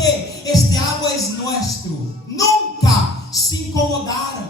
este água é nosso. Nunca se incomodaram,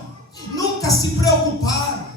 nunca se preocuparam,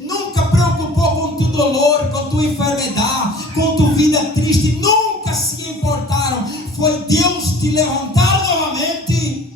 nunca preocupou com tu dolor, com tua enfermidade, com tua vida triste. Nunca se importaram. Foi Deus te levantar novamente.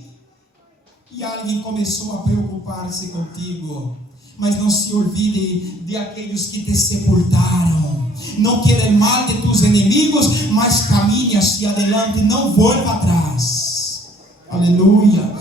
E alguém começou a preocupar-se contigo. Mas não se olvide de aqueles que te sepultaram. Não querem mal de tus inimigos, mas caminhe hacia adelante, não volva atrás. Aleluia,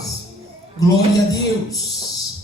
glória a Deus.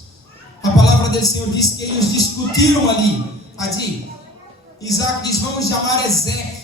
A palavra do Senhor diz que eles discutiram ali. Isaac diz: vamos chamar Ezek.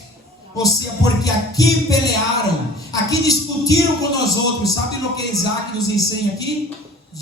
Ou seja, porque aqui pelearam, aqui discutiram com nós outros. Sabe o que Isaac nos ensina aqui?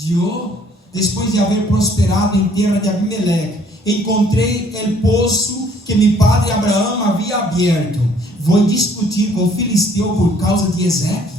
Eu, depois de haver prosperado em terra de Abimeleque, encontrei o poço que meu padre Abraão havia aberto. Vou discutir com o filisteu por causa de Ezeque,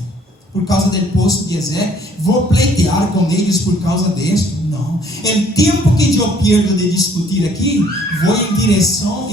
por causa do poço de Ezeque. Vou pleitear com eles por causa disso. Não. O tempo que eu perdo de discutir aqui, vou em direção,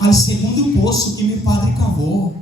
ao segundo poço que meu padre cavou.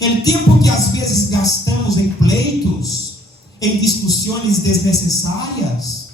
O tempo que às vezes gastamos em pleitos, em discussões desnecessárias,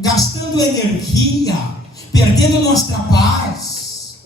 gastando energia, perdendo nossa paz,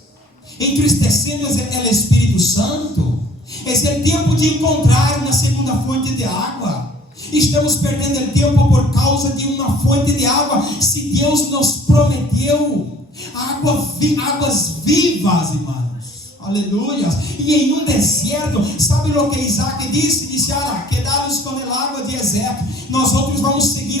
entristecendo o Espírito Santo. Esse é o tempo de encontrar uma segunda fonte de água. Estamos perdendo tempo por causa de uma fonte de água. Se Deus nos prometeu águas vivas, irmãos, aleluia. E em um deserto, sabe o que Isaac disse? Disse: quedados com a água de Ezeque, nós outros vamos seguir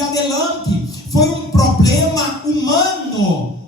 adelante. Foi um problema humano.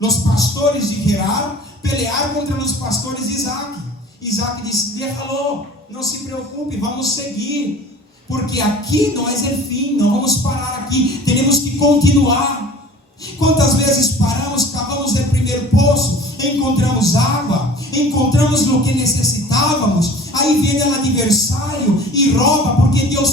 Os pastores de Gerar pelearam contra os pastores de Isaac. Isaac disse: déjalo, não se preocupe, vamos seguir. Porque aqui não é o fim, não vamos parar aqui, temos que continuar. Quantas vezes paramos, cavamos o primeiro poço, encontramos água, encontramos o que necessitávamos, aí vem o adversário e rouba, porque Deus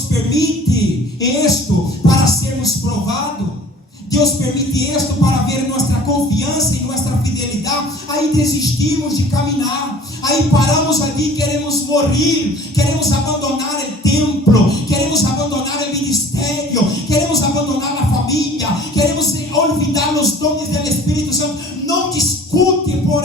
permite isto para sermos provados. Deus permite isto para ver nossa confiança e nossa fidelidade. Aí desistimos de caminhar, aí paramos ali, queremos morrer, queremos abandonar o templo, queremos abandonar o ministério, queremos abandonar a família, queremos olvidar os dons do Espírito Santo. Não discute por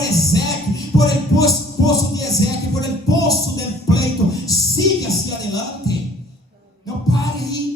Ezeque, por el poço de Ezeque, por el poço del pleito. Siga hacia adelante, não pare aí.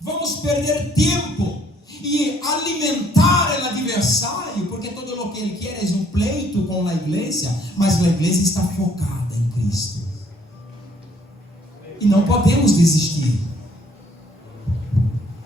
Vamos perder tempo e alimentar o adversário, porque todo o que ele quer é um pleito com a igreja, mas a igreja está focada em Cristo. E não podemos desistir.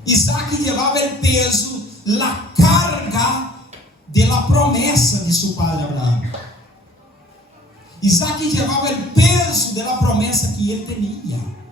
Isaac levava o peso, a carga da promessa de seu padre Abraão. Isaac levava o peso da promessa que ele tinha.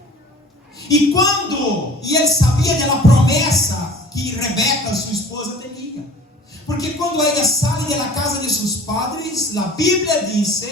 E ele sabia da promessa que Rebeca, sua esposa, tinha. Porque quando ela sai da casa de seus padres, a Bíblia diz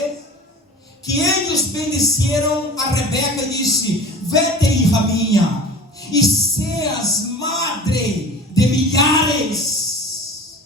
que eles bendeceram a Rebeca e disse: vete, hija minha, e seas madre de milhares,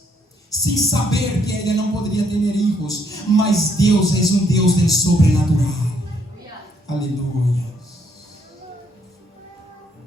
sem saber que ela não poderia ter filhos, mas Deus é um Deus do sobrenatural. Aleluia.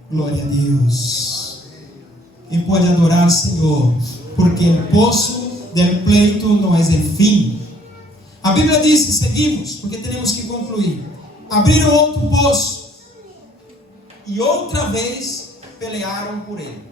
Glória a Deus. Quem pode adorar o Senhor? Porque o poço del pleito não é o fim. A Bíblia diz, seguimos, porque temos que concluir. Abriram outro poço e outra vez pelearam por ele.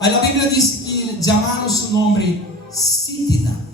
Aí a Bíblia diz que chamaram seu nome Sitna.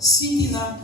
Sitna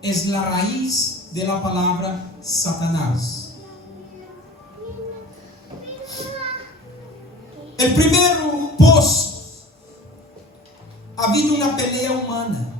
é a raiz da palavra Satanás. O primeiro poço, havia uma peleia humana.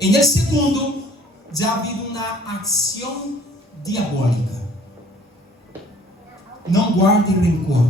Em el segundo, já havia uma ação diabólica. Não guarde rancor.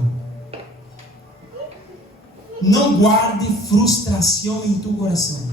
Não guarde frustração em tu coração.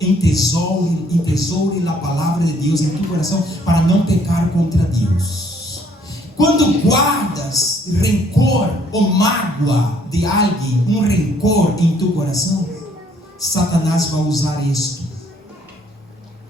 Entesoure a palavra de Deus em tu coração para não pecar contra Deus. Quando guardas rancor ou mágoa de alguém, um rancor em tu coração, Satanás vai usar isto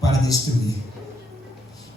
para destruir.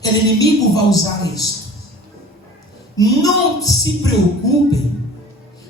O inimigo vai usar isto. Não se preocupem,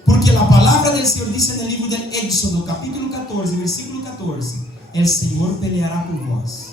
porque a palavra do Senhor diz no livro de Éxodo, capítulo 14, versículo 14: o Senhor peleará por vós.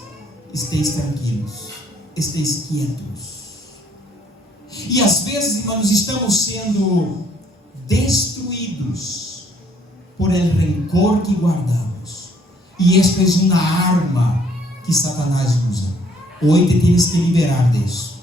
Esteis tranquilos, esteis quietos. E às vezes, irmãos, estamos sendo destruídos por el rancor que guardamos. E esta é uma arma que Satanás usa. Hoje te tienes que liberar disso.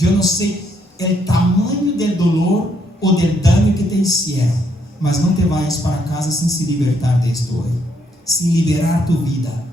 Eu não sei o tamanho do dolor ou do dano que te hicieron, mas não te vayas para casa sem se libertar disto hoje. sem liberar tua vida,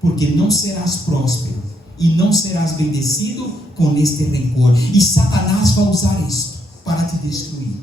porque não serás próspero e não serás bendecido com este rancor. E Satanás vai usar isto para te destruir.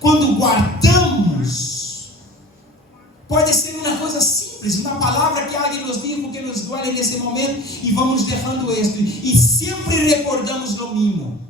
Quando guardamos, pode ser uma coisa simples, uma palavra que alguém nos diga que nos duele nesse momento, e vamos deixando isto, e sempre recordamos lo mesmo.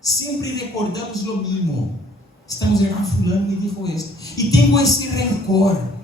Sempre recordamos lo mesmo. Estamos dizendo, fulano me dijo isso, e tenho esse rancor.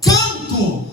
Canto,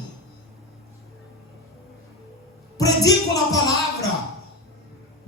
predico a palavra,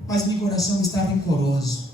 mas meu coração está rancoroso.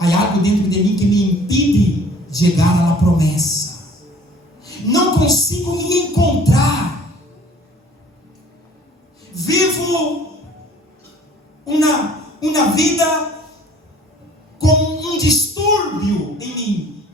Há algo dentro de mim que me impede de chegar à promessa. Não consigo me encontrar. Vivo uma vida com um distúrbio em mim,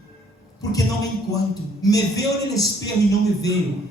porque não me encontro. Me vejo no espelho e não me vejo.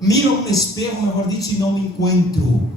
Miro no espelho, melhor dito, e não me encontro.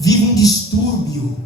Vivo um distúrbio.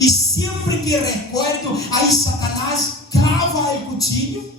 E sempre que recordo, aí Satanás crava o cuchillo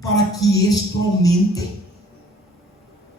para que isto aumente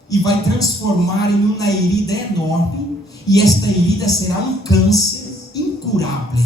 e vai transformar em uma herida enorme, e esta herida será um câncer incurável.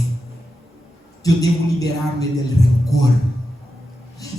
Eu devo liberar-me do rancor.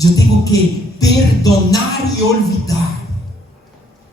Eu tenho que perdonar e olvidar.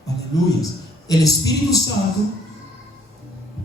Aleluia. O Espírito Santo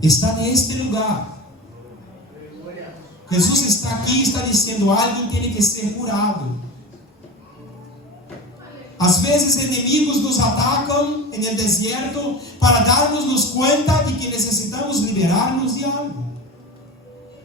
está neste lugar. Jesus está aqui e está dizendo: alguém tem que ser curado. Às vezes inimigos nos atacam no deserto para darmos conta de que necessitamos liberar-nos de algo.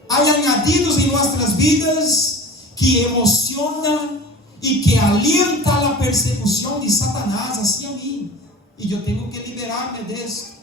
Há añadidos em nossas vidas que emociona e que alienta a persecução de Satanás hacia mim. E eu tenho que liberar-me disso.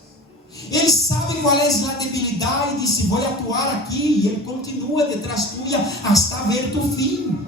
Ele sabe qual é a debilidade e se vou atuar aqui, e ele continua detrás tuya hasta ver tu fim.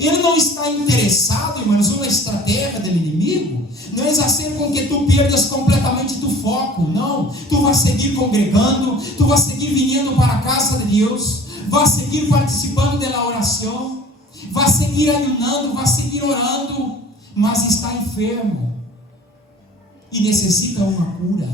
Ele não está interessado, irmãos, numa estratégia do inimigo. Não é fazer com que tu perdas completamente tu foco. Não, tu vai seguir congregando, tu vai seguir vindo para a casa de Deus, vai seguir participando da oração, vai seguir ayunando, vai seguir orando, mas está enfermo e necessita uma cura,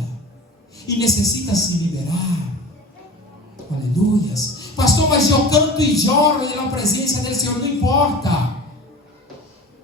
e necessita se liberar. Aleluias. Pastor, mas eu canto e choro na presença do Senhor. Não importa.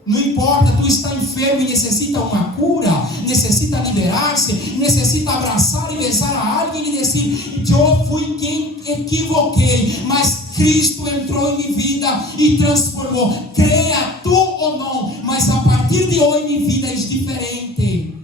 Não importa, tu está enfermo e necessita uma cura, necessita liberar-se, necessita abraçar e besar a alguém e dizer: eu fui quem equivoquei, mas Cristo entrou em minha vida e transformou. Creia tu ou não, mas a partir de hoje minha vida é diferente.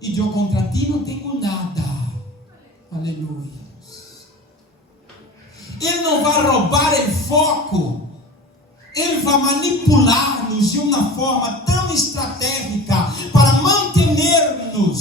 E eu contra ti não tenho nada. Aleluia. Ele não vai roubar o foco. Ele vai manipular-nos de uma forma tão estratégica para manter-nos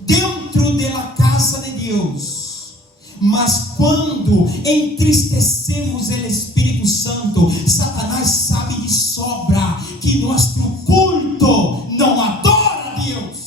dentro da casa de Deus. Mas quando entristecemos o Espírito Santo, Satanás sabe de sobra que nosso culto não adora a Deus.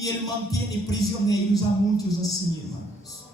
E ele mantém prisioneiros a muitos assim, irmãos.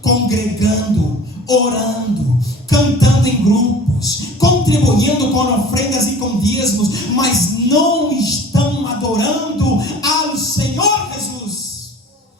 Congregando, orando, cantando em grupos, contribuindo com ofrendas e com dízimos, mas não estão adorando ao Senhor Jesus.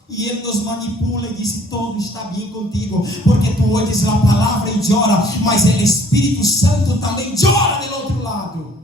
E ele nos manipula e diz: todo está bem contigo, porque tu ouves a palavra e chora, mas o Espírito Santo também chora do outro lado.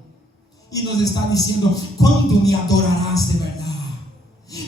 E nos está dizendo: quando me adorarás de verdade?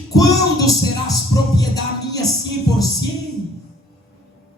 Quando serás propriedade minha 100%?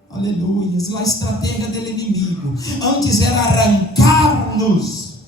Aleluia. A estratégia do inimigo antes era arrancar-nos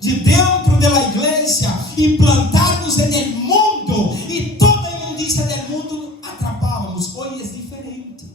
de dentro da igreja e plantar-nos no mundo, e toda a imundícia do mundo atrapávamos. Hoje é diferente.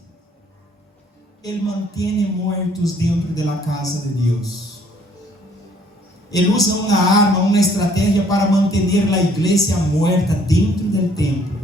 Ele mantém mortos dentro da casa de Deus. Ele usa uma arma, uma estratégia para manter a igreja morta dentro do templo.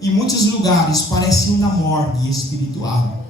Em muitos lugares parece uma morte espiritual,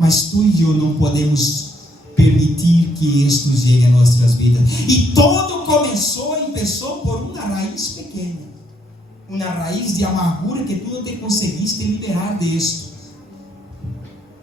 mas tu e eu não podemos permitir que isto chegue a nossas vidas. E tudo começou por uma raiz pequena, uma raiz de amargura que tu não te conseguiste liberar disto.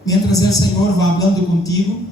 Mientras o Senhor vai falando contigo,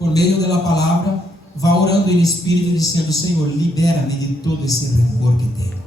por meio da palavra, vá orando em espírito, dizendo: Senhor, libera-me de todo esse rancor que tenho.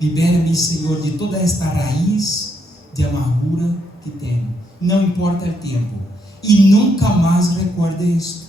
Libera-me, Senhor, de toda esta raiz de amargura que tenho. Não importa o tempo. E nunca mais recuerde isto.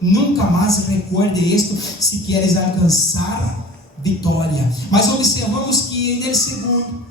Nunca mais recuerde isto se queres alcançar vitória. Mas observamos que nesse segundo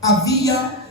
havia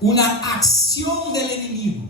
uma ação do inimigo.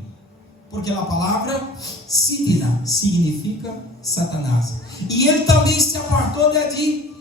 Porque a palavra Sitna significa Satanás. E ele também se apartou de ali.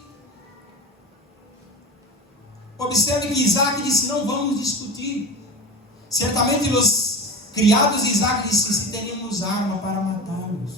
Observe que Isaac disse: não vamos discutir. Certamente os criados de Isaac disseram: se temos arma para matá-los.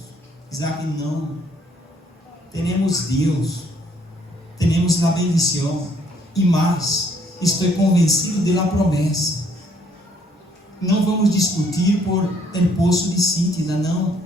Isaac: não. Temos Deus. Temos a bendição. E mais, estou convencido da promessa. Não vamos discutir por el poço de Sitna, não.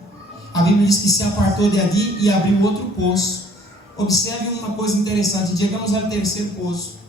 A Bíblia diz que se apartou de ali e abriu outro poço. Observe uma coisa interessante. Chegamos ao terceiro poço.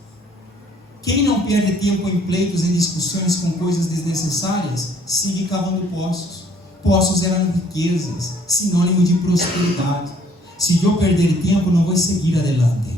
Quem não perde tempo em pleitos, em discussões com coisas desnecessárias, sigue cavando poços. Poços eram riquezas, sinônimo de prosperidade. Se eu perder tempo, não vou seguir adelante.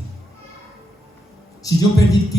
Se eu perder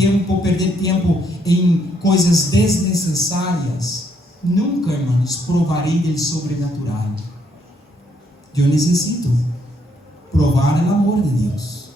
tempo em coisas desnecessárias, nunca, irmãos, provarei do sobrenatural. Eu necessito provar o amor de Deus.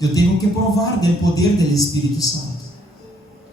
Eu tenho que provar do poder do Espírito Santo.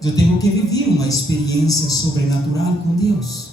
Eu tenho que viver uma experiência sobrenatural com Deus.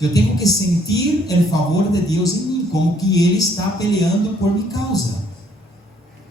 Eu tenho que sentir o favor de Deus em mim, como que Ele está peleando por minha causa.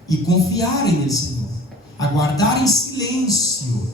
E confiar em Ele, Senhor. Aguardar em silêncio.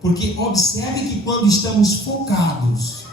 Porque observe que quando estamos focados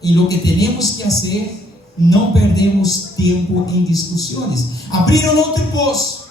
em lo que temos que fazer, não perdemos tempo em discussões. Abriram outro poço.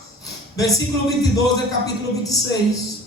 Versículo 22 do capítulo 26.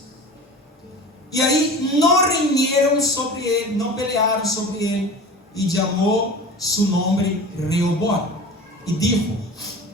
E aí não reinaram sobre ele, não pelearam sobre ele. E chamou seu nome Rehobote. E disse: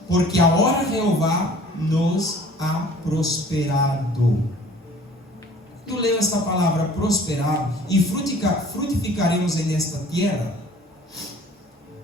porque agora Jeová nos ha prosperado. Quando leio esta palavra prosperado e frutificaremos nesta terra,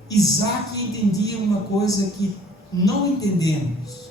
Isaac entendia uma coisa que não entendemos.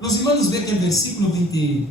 Os irmãos veem que o versículo 20,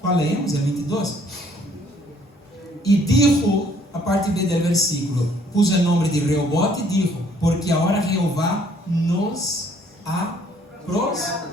qual leemos? É 22? E dijo, a parte B do versículo, pus o nome de Rehobote e dijo: porque agora Jeová nos ha prosperado.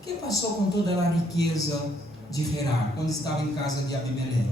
O que passou com toda a riqueza de Gerar, quando estava em casa de Abimeleque?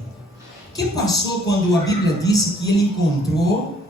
O que passou quando a Bíblia disse que ele encontrou,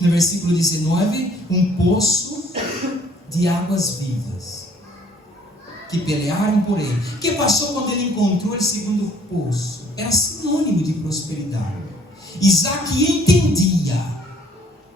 no versículo 19, um poço de águas vivas, que pelearam por ele? O que passou quando ele encontrou o segundo poço? Era sinônimo de prosperidade. Isaac entendia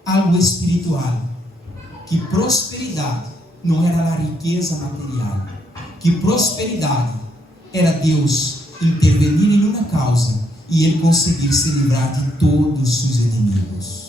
algo espiritual, que prosperidade não era a riqueza material, que prosperidade era Deus intervenir em uma causa e ele conseguir se livrar de todos os seus inimigos.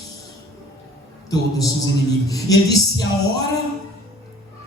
Todos os seus inimigos. Ele disse: agora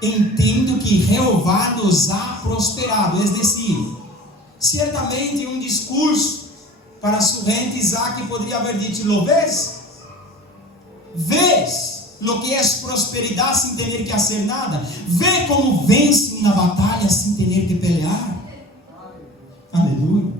entendo que Jeová nos ha prosperado. É decir, certamente em um discurso para sua gente, Isaac poderia haver dito: lo ves? Vês lo que é prosperidade sem ter que fazer nada? Vê como vence uma batalha sem ter que pelear? Aleluia.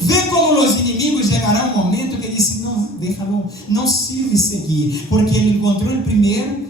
Vê como os inimigos chegarão um momento que ele disse: não, deixa-lo, não sirve seguir, porque ele encontrou o primeiro,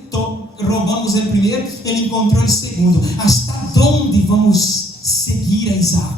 roubamos o primeiro, ele encontrou o segundo. Hasta onde vamos seguir a Isaac?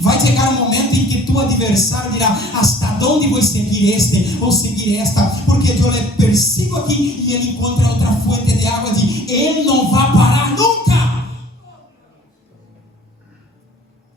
Vai chegar um momento em que tu adversário dirá: hasta onde vou seguir este ou seguir esta? Porque eu lhe persigo aqui e ele encontra outra fonte de água, e ele não vai parar nunca.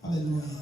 Aleluia.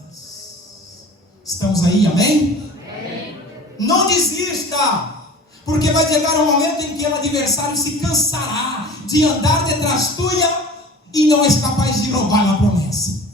Estamos aí, amém? Amém. Não desista, porque vai chegar um momento em que o adversário se cansará de andar detrás tuya e não é capaz de roubar a promessa.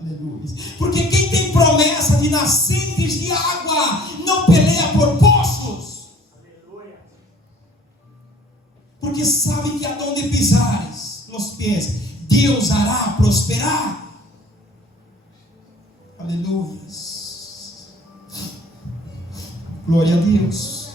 Aleluia. Porque quem tem promessa de nascentes de água não peleia por poços. Aleluia. Porque sabe que aonde pisares os pés, Deus hará prosperar. Aleluia. Glória a Deus.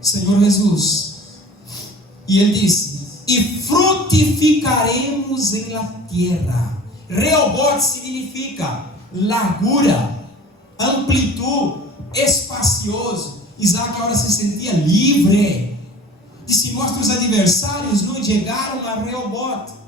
Senhor Jesus. E ele disse: e frutificaremos em la terra. Rehoboth significa largura, amplitude, espacioso. Isaac agora se sentia livre. Disse: nossos adversários não chegaram a Rehoboth.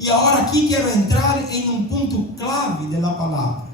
E agora aqui quero entrar em um ponto clave da palavra.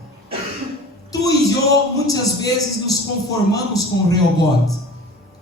Tu e eu muitas vezes nos conformamos com Rehoboth,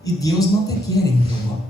e Deus não te quer em Rehoboth.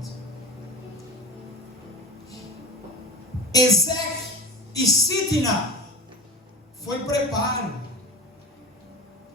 Ezequiel e Sitna foi preparo.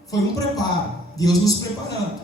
Foi um preparo, Deus nos preparando.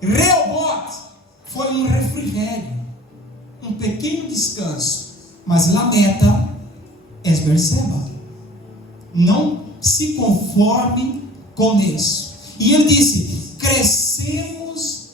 Rehoboth foi um refrigério, um pequeno descanso. Mas a meta é Berseba. Não se conforme com isso. E ele disse: crescemos,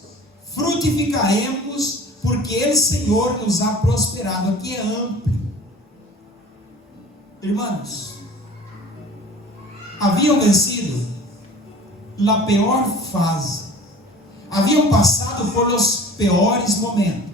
frutificaremos, porque o Senhor nos ha prosperado. Aqui é amplo. Irmãos, haviam vencido a pior fase, haviam passado por os piores momentos.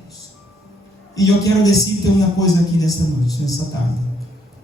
E eu quero dizer-te uma coisa aqui nesta noite, nesta tarde.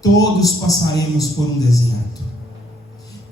Todos passaremos por um deserto.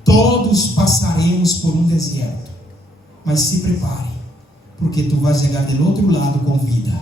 Todos passaremos por um deserto. Mas se prepare, porque tu vais chegar do outro lado com vida.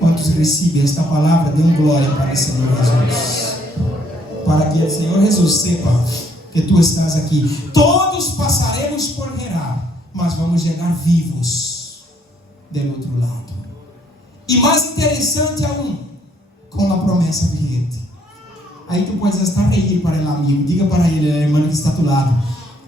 Quantos recebem esta palavra, dê glória para o Senhor Jesus. Para que o Senhor Jesus sepa que tu estás aqui. Todos passaremos por Gerar, mas vamos chegar vivos do outro lado. E mais interessante aún, com a promessa vigente. Aí tu podes estar reír para o amigo. Diga para ele, a irmã que está do lado: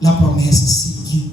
a promessa sigue.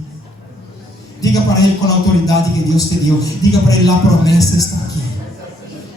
Diga para ele com a autoridade que Deus te deu. Diga para ele: a promessa está aqui.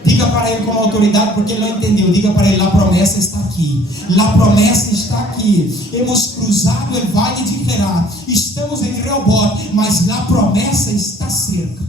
Diga para ele com a autoridade, porque ele não entendeu. Diga para ele: a promessa está aqui. A promessa está aqui. Hemos cruzado o vale de Gerar. Estamos em Rehoboth, mas a promessa está cerca.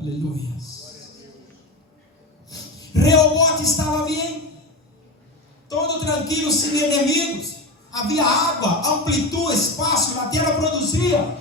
Aleluia. Rehoboth estava bem, todo tranquilo, sem inimigos. Havia água, amplitude, espaço, a terra produzia.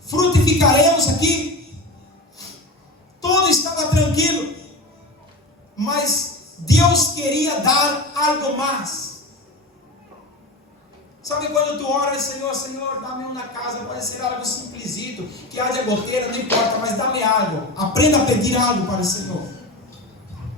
Frutificaremos aqui. Tudo estava tranquilo, mas Deus queria dar algo mais. Sabe quando tu oras: Senhor, Senhor, dá-me uma casa, pode ser algo simplesito, que haja goteira, não importa, mas dá-me algo. Aprenda a pedir algo para o Senhor.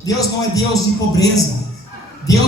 Deus não é Deus de pobreza.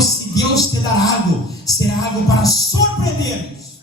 Se Deus te dar algo, será algo para surpreender-nos.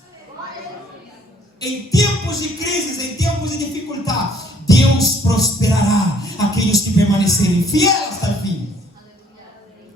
Em tempos de crises, em tempos de dificuldade, Deus prosperará aqueles que permanecerem fiéis até o fim.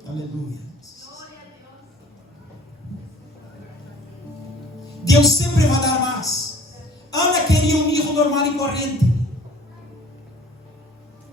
Aleluia. Deus sempre vai dar mais. Ana queria um hijo normal e corrente,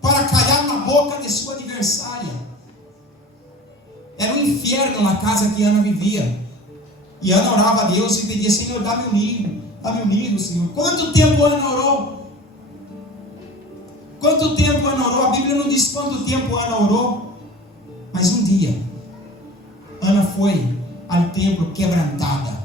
para calhar na boca de sua adversária. Era um inferno na casa que Ana vivia. E Ana orava a Deus e pedia: Senhor, dá-me um hijo, Senhor. Quanto tempo Ana orou? Quanto tempo Ana orou? A Bíblia não diz quanto tempo Ana orou. Mas um dia, Ana foi ao templo quebrantada.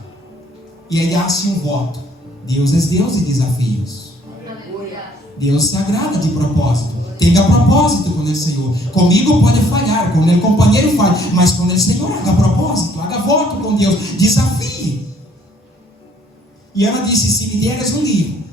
E aí hace um voto. Deus é Deus de desafios. Deus se agrada de propósito. Tenha propósito com o Senhor. Comigo pode falhar, com o companheiro falha, mas com o Senhor haga propósito, haga voto com Deus, desafie. E Ana disse: se me deres um livro,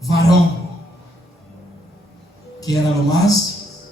varão, que era o mais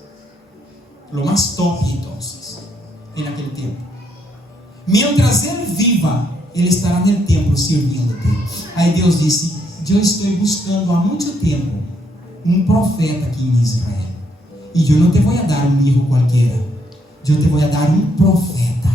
top então, naquele tempo. Mientras ele viva, ele estará no templo servindo-te. Aí Deus disse: eu estou buscando há muito tempo um profeta aqui em Israel, e eu não te vou dar um hijo qualquer, eu te vou dar um profeta.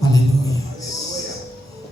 Aleluia.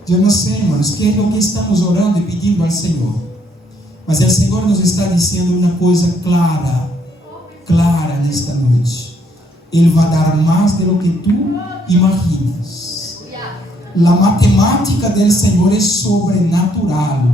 Eu não sei, irmãos, que é o que estamos orando e pedindo ao Senhor, mas o Senhor nos está dizendo uma coisa clara nesta noite: Ele vai dar mais do que tu imaginas. A matemática do Senhor é sobrenatural.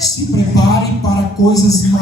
Se prepare para coisas maiores.